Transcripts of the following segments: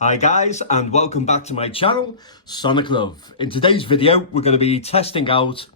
Hi guys, and welcome back to my channel, Sonic Love. In today's video, we're going to be testing out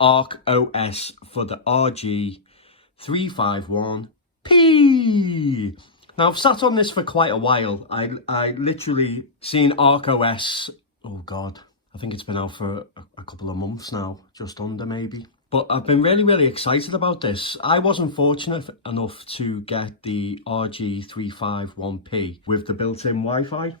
ArkOS for the Rg351P. Now, I've sat on this for quite a while. I literally seen ArkOS, oh god, I think it's been out for a couple of months now, just under maybe. But I've been really excited about this. I wasn't fortunate enough to get the Rg351P with the built-in Wi-Fi.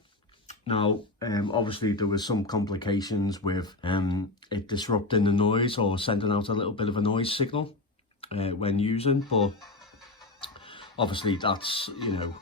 Now, obviously there was some complications with it disrupting the noise or sending out a little bit of a noise signal when using, but obviously that's, you know,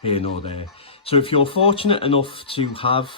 here nor there. So if you're fortunate enough to have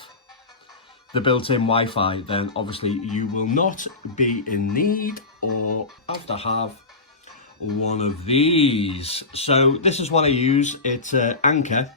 the built-in Wi-Fi, then obviously you will not be in need or have to have one of these. So this is what I use. It's Anchor.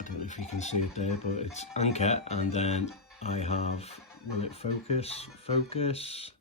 I don't know if you can see it there, but it's Anchor, and then I have, will it focus? Focus,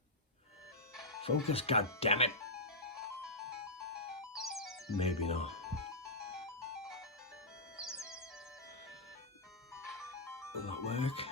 god damn it. Maybe not. Will that work?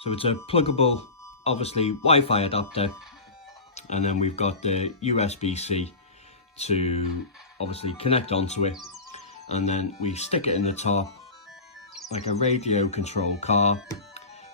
So it's a pluggable, obviously, Wi-Fi adapter, and then we've got the USB-C to obviously connect onto it, and then we stick it in the top like a radio control car,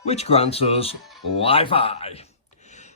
which grants us Wi-Fi.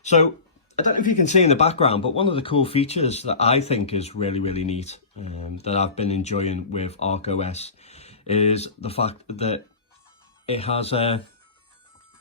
So I don't know if you can see in the background, but one of the cool features that I think is really neat, that I've been enjoying with ArkOS, is the fact that it has a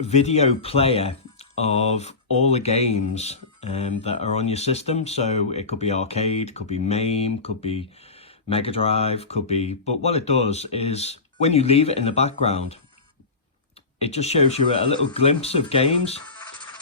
video player of all the games that are on your system. So it could be arcade, could be MAME, could be Mega Drive, could be, but what it does is when you leave it in the background, it just shows you a little glimpse of games.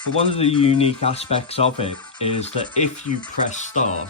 But one of the unique aspects of it is that if you press start,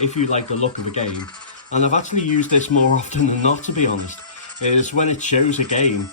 if you like the look of a game, and I've actually used this more often than not, to be honest, is when it shows a game,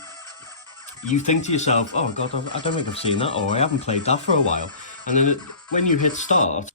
you think to yourself, oh god, I don't think I've seen that, or I haven't played that for a while. And then when you hit start,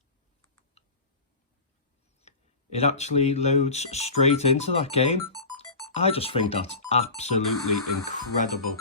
it actually loads straight into that game. I just think that's absolutely incredible.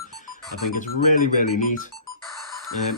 I think it's really neat.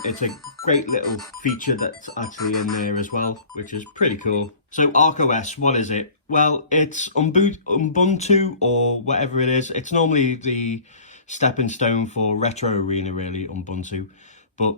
It's a great little feature that's actually in there as well, which is pretty cool. So ArkOS, what is it? Well, it's Ubuntu or whatever it is. It's normally the stepping stone for Retro Arena, really, Ubuntu. But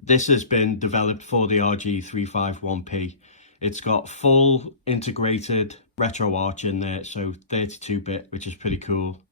this has been developed for the Rg351P. It's got full integrated RetroArch in there, so 32-bit, which is pretty cool.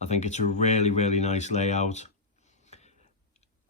I think it's a really nice layout.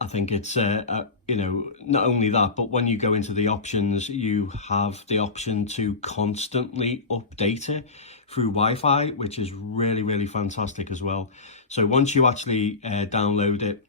I think it's, you know, not only that, but when you go into the options, you have the option to constantly update it through Wi-Fi, which is really fantastic as well. So once you actually download it,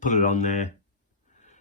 put it on there,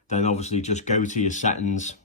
then obviously just go to your settings,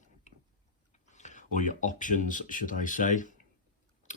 or your options, should I say,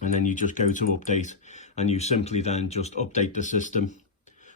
and then you just go to update, and you simply then just update the system,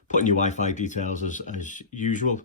put in your Wi-Fi details as usual,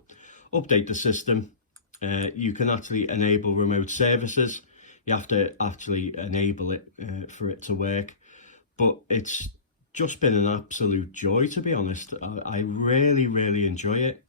update the system. You can actually enable remote services. You have to actually enable it for it to work, but it's just been an absolute joy, to be honest. I really enjoy it.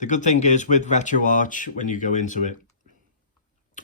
The good thing is with RetroArch, when you go into it,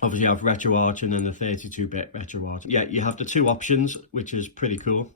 obviously you have RetroArch and then the 32-bit RetroArch. Yeah, you have the two options, which is pretty cool.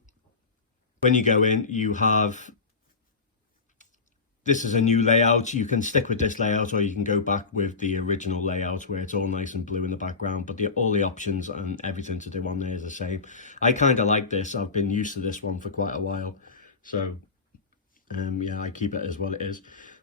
When you go in, you have, this is a new layout. You can stick with this layout, or you can go back with the original layout where it's all nice and blue in the background, but all the options and everything to do on there is the same. I kind of like this. I've been used to this one for quite a while. So, yeah, I keep it as what it is.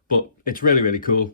But it's really cool.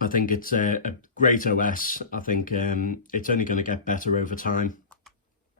I think it's a great OS. I think it's only going to get better over time.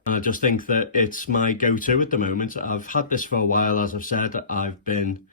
And I just think that it's my go-to at the moment. I've had this for a while, as I've said. I've been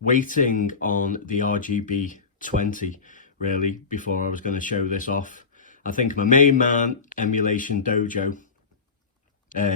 waiting on the RGB20 really before I was going to show this off. I think my main man, Emulation Dojo,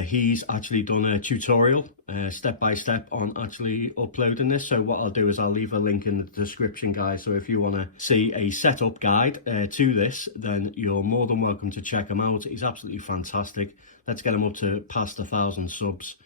he's actually done a tutorial step by step on actually uploading this. So what I'll do is I'll leave a link in the description, guys, so if you want to see a setup guide to this, then you're more than welcome to check him out. He's absolutely fantastic. Let's get him up to past 1,000 subs.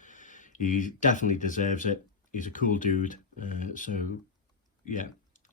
He definitely deserves it. He's a cool dude. So yeah,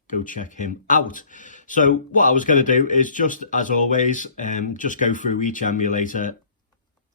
go check him out. So what I was going to do is, just as always, just go through each emulator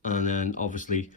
and then obviously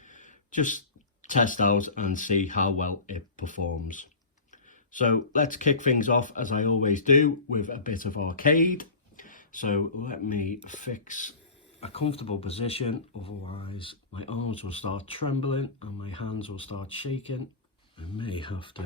just test out and see how well it performs. So let's kick things off, as I always do, with a bit of arcade. So let me fix a comfortable position, otherwise my arms will start trembling and my hands will start shaking. I may have to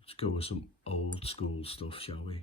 let's go with some old school stuff, shall we?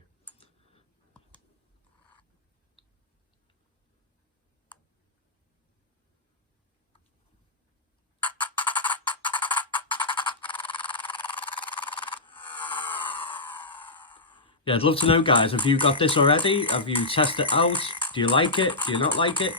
Yeah, I'd love to know, guys, have you got this already? Have you tested it out? Do you like it? Do you not like it?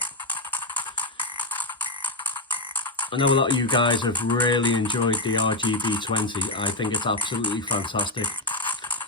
I know a lot of you guys have really enjoyed the RGB20. I think it's absolutely fantastic.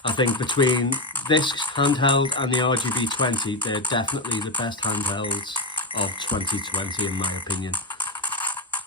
I think between this handheld and the RGB20, they're definitely the best handhelds of 2020 in my opinion.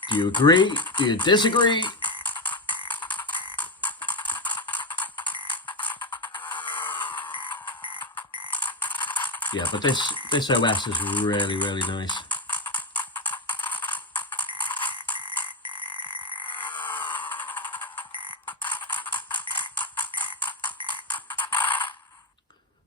Do you agree? Do you disagree? Yeah, but this OS is really, really nice.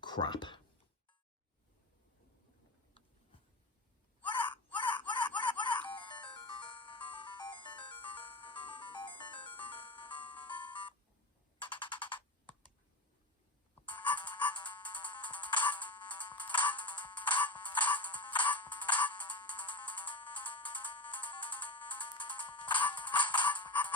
Crap.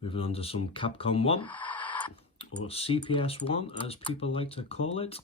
Moving on to some Capcom 1, or CPS 1 as people like to call it.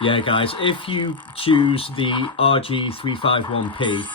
Yeah guys, if you choose the Rg351P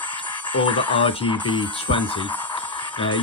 or the RGB20,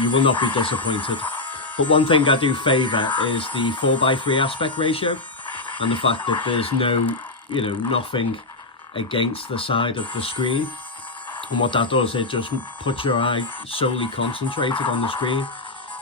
you will not be disappointed. But one thing I do favour is the 4:3 aspect ratio, and the fact that there's no, nothing against the side of the screen. And what that does, it just puts your eye solely concentrated on the screen.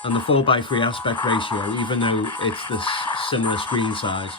And the 4:3 aspect ratio, even though it's this similar screen size,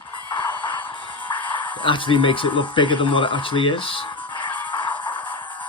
it actually makes it look bigger than what it actually is.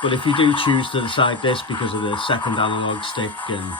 But if you do choose to decide this because of the second analog stick, and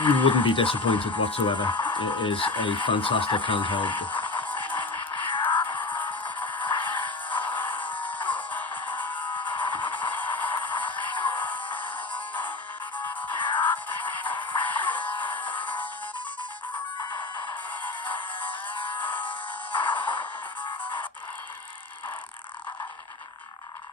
you wouldn't be disappointed whatsoever. It is a fantastic handheld.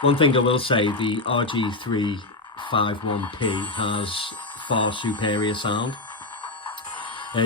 One thing I will say, the Rg351P has far superior sound.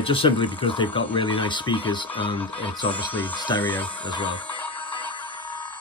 Just simply because they've got really nice speakers, and it's obviously stereo as well,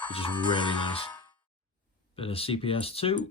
which is really nice. Bit of CPS2.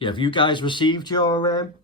Yeah, have you guys received your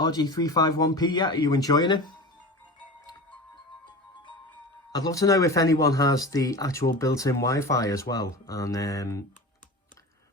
Rg351P yet? Are you enjoying it? I'd love to know if anyone has the actual built-in Wi-Fi as well, and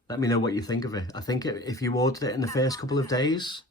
let me know what you think of it. I think if you ordered it in the first couple of days.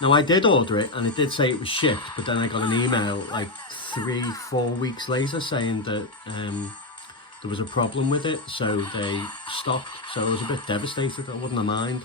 Now, I did order it and it did say it was shipped, but then I got an email like 3-4 weeks later saying that there was a problem with it, so they stopped. So I was a bit devastated. I wouldn't have mind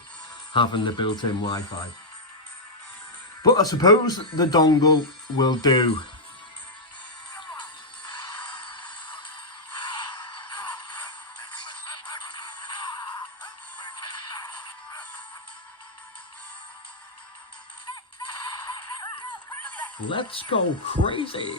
having the built-in Wi-Fi. But I suppose the dongle will do. Let's go crazy.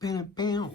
Bam, bam.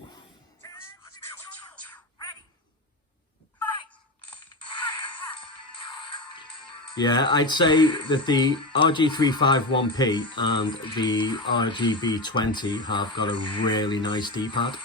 Yeah, I'd say that the Rg351P and the RGB20 have got a really nice D-pad.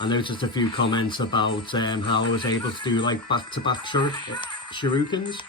I noticed a few comments about how I was able to do like back-to-back shurikens.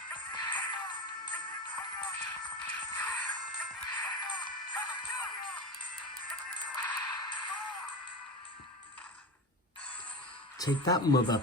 Take that, mother.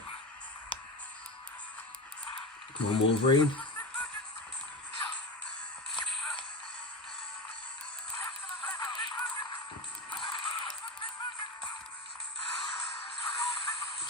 Come on, Wolverine.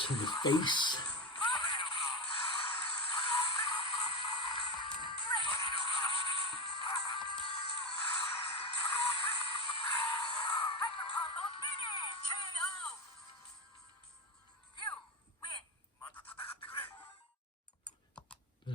To the face.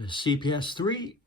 CPS 3.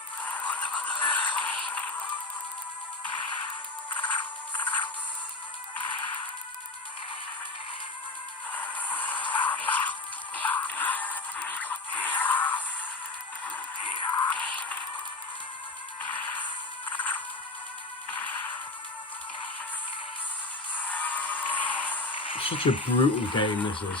Such a brutal game this is.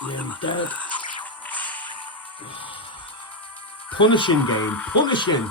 Yeah, I'm dead. Punishing game, punishing.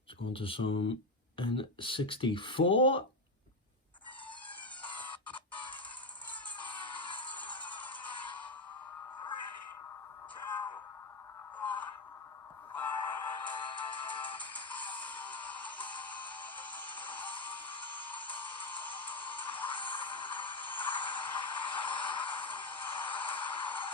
Let's go on to some N64.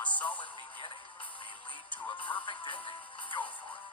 A solid beginning may lead to a perfect ending. Go for it.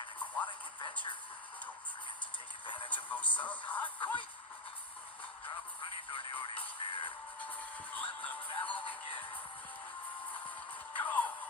An aquatic adventure. Don't forget to take advantage of those subs. Quite. Let the battle begin. Go!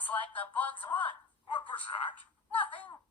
Looks like the bugs won. What was that? Nothing.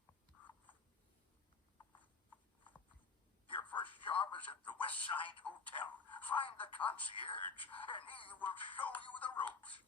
Your first job is at the West Side Hotel. Find the concierge, and he will show you the ropes.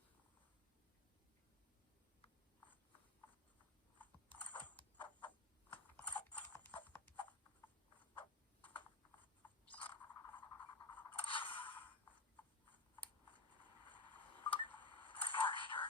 Baxter,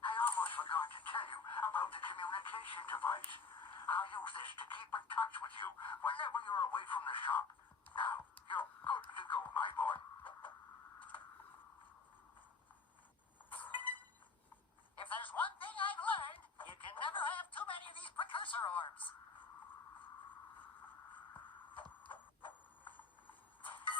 I almost forgot to tell you about the communication device. I'll use this to keep in touch with you whenever you're away from the shop. Now, you're good to go, my boy. If there's one thing I've learned, you can never have too many of these precursor orbs.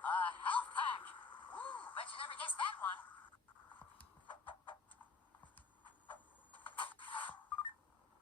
A health pack. Ooh, bet you never guessed that one.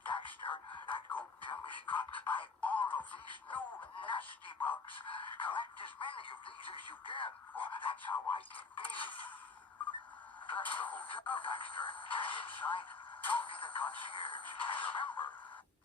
Baxter, that gold gem is dropped by all of these new nasty bugs. Collect as many of these as you can. Oh, that's how I get paid. That's the hotel, Baxter. Get inside. Talk to the concierge. And remember,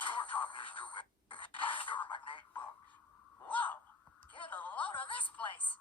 your job is to exterminate bugs. Whoa, get a load of this place.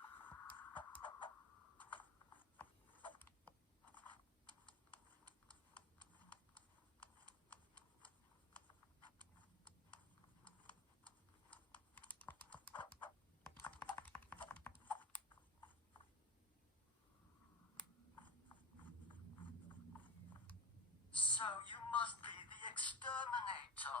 So you must be the exterminator,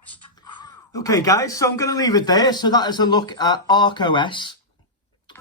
Mr. Crew. Okay guys, so I'm going to leave it there. So that is a look at ArkOS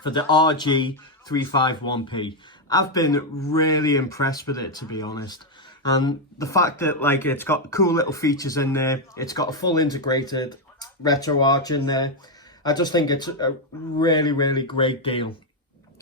for the Rg351P. I've been really impressed with it, to be honest. And the fact that like it's got cool little features in there, it's got a full integrated RetroArch in there. I just think it's a really, really great deal.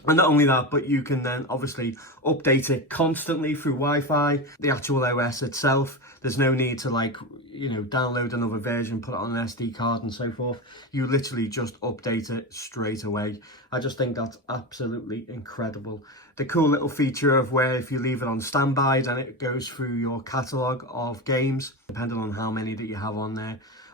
And not only that, but you can then obviously update it constantly through Wi-Fi, the actual OS itself. There's no need to like, you know, download another version, put it on an SD card and so forth. You literally just update it straight away. I just think that's absolutely incredible. The cool little feature of where if you leave it on standby, then it goes through your catalogue of games, depending on how many that you have on there.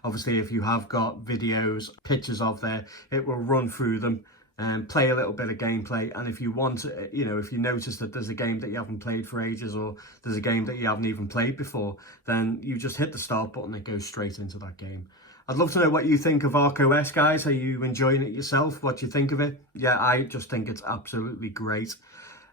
Obviously, if you have got videos, pictures of there, it will run through them and play a little bit of gameplay. And if you want, you know, if you notice that there's a game that you haven't played for ages, or there's a game that you haven't even played before, then you just hit the start button, it goes straight into that game. I'd love to know what you think of ArkOS, guys. Are you enjoying it yourself? What do you think of it? Yeah, I just think it's absolutely great.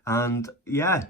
And yeah,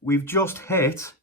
we've just hit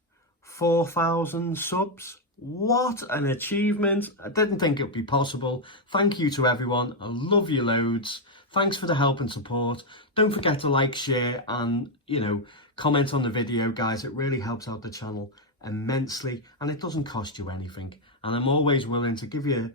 4,000 subs. What an achievement. I didn't think it would be possible. Thank you to everyone. I love you loads. Thanks for the help and support. Don't forget to like, share, and, you know, comment on the video, guys. It really helps out the channel immensely, and it doesn't cost you anything. And I'm always willing to give you,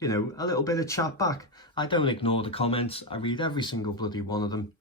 you know, a little bit of chat back. I don't ignore the comments. I read every single bloody one of them.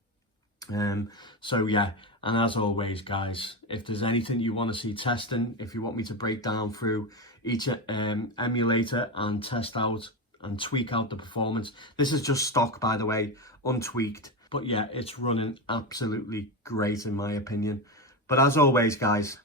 So yeah, and as always, guys, if there's anything you want to see testing, if you want me to break down through each emulator and test out and tweak out the performance, this is just stock, by the way, untweaked, but yeah, it's running absolutely great in my opinion. But as always, guys,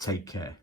take care.